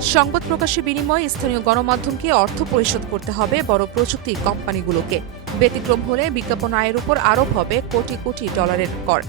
সংবাদ প্রকাশের বিনিময়ে স্থানীয় গণমাধ্যমকে অর্থ পরিশোধ করতে হবে বড় প্রযুক্তি কোম্পানিগুলোকে। ব্যতিক্রম হলে বিজ্ঞাপন আয়ের উপর আরোপ হবে কোটি কোটি ডলারের কর।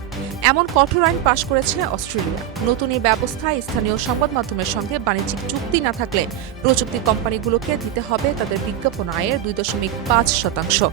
এমন কঠোর আইন পাশ করেছে অস্ট্রেলিয়া। নতুন এই ব্যবস্থায় স্থানীয় সংবাদ মাধ্যমের সঙ্গে বাণিজ্যিক চুক্তি না থাকলে প্রযুক্তি কোম্পানিগুলোকে দিতে হবে তাদের বিজ্ঞাপন আয়ের 2.5%।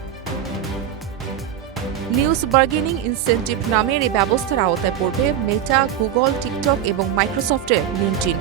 নিউজ বার্গেনিং ইনসেন্টিভ নামের এই ব্যবস্থার আওতায় পড়বে মেটা, গুগল, টিকটক এবং মাইক্রোসফটের লিঙ্কডইন।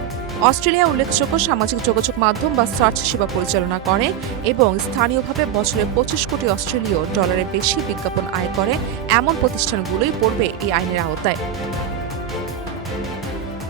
অস্ট্রেলিয়া উল্লেখযোগ্য সামাজিক যোগাযোগ মাধ্যম বা সার্চ সেবা পরিচালনা করে এবং স্থানীয়ভাবে বছরে 25 কোটি অস্ট্রেলীয় ডলারের বেশি বিজ্ঞাপন আয় করে এমন প্রতিষ্ঠানগুলোই পড়বে এই আইনের আওতায়।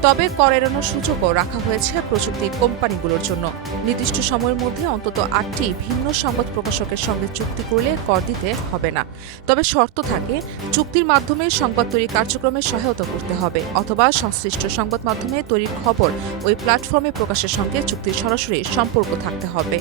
তবে কর এড়ানোর সুযোগও রাখা হয়েছে প্রযুক্তি কোম্পানিগুলোর জন্য। নির্দিষ্ট সময়ের মধ্যে অন্তত 8টি ভিন্ন সংবাদ প্রকাশকের সঙ্গে চুক্তি করলে কর দিতে হবে না। তবে শর্ত থাকে, চুক্তির মাধ্যমে সংবাদ তৈরি কার্যক্রমে সহায়তা করতে হবে অথবা সংশ্লিষ্ট সংবাদ মাধ্যমে তৈরির খবর ওই প্ল্যাটফর্মে প্রকাশের সঙ্গে চুক্তির সরাসরি সম্পর্ক থাকতে হবে।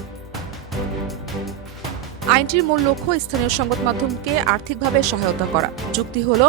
আইনটির মূল লক্ষ্য স্থানীয় সংবাদ মাধ্যমকে আর্থিকভাবে সহায়তা করা। যুক্তি হল,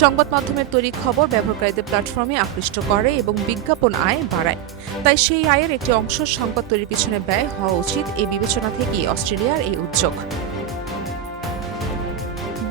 সংবাদ মাধ্যমের তৈরি খবর ব্যবহারকারীদের প্ল্যাটফর্মে আকৃষ্ট করে এবং বিজ্ঞাপন আয় বাড়ায়। তাই সেই আয়ের একটি অংশ সংবাদ তৈরির পিছনে ব্যয় হওয়া উচিত, এই বিবেচনা থেকেই অস্ট্রেলিয়ার এই উদ্যোগ।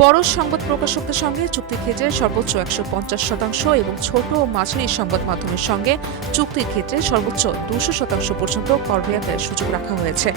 বড় সংবাদ প্রকাশকদের সঙ্গে চুক্তির ক্ষেত্রে সর্বোচ্চ 150% এবং ছোট ও মাঝারি সংবাদ মাধ্যমের সঙ্গে চুক্তির ক্ষেত্রে সর্বোচ্চ 200% পর্যন্ত কর রেয়াতের সুযোগ রাখা হয়েছে।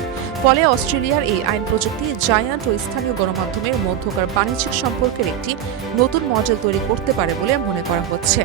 ফলে অস্ট্রেলিয়ার এই আইন প্রযুক্তি জায়ান্ট ও স্থানীয় গণমাধ্যমের মধ্যকার বাণিজ্যিক সম্পর্কের একটি নতুন মডেল তৈরি করতে পারে বলে মনে করা হচ্ছে।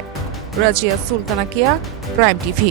রাজিয়া সুলতানা কেয়া, প্রাইম টিভি।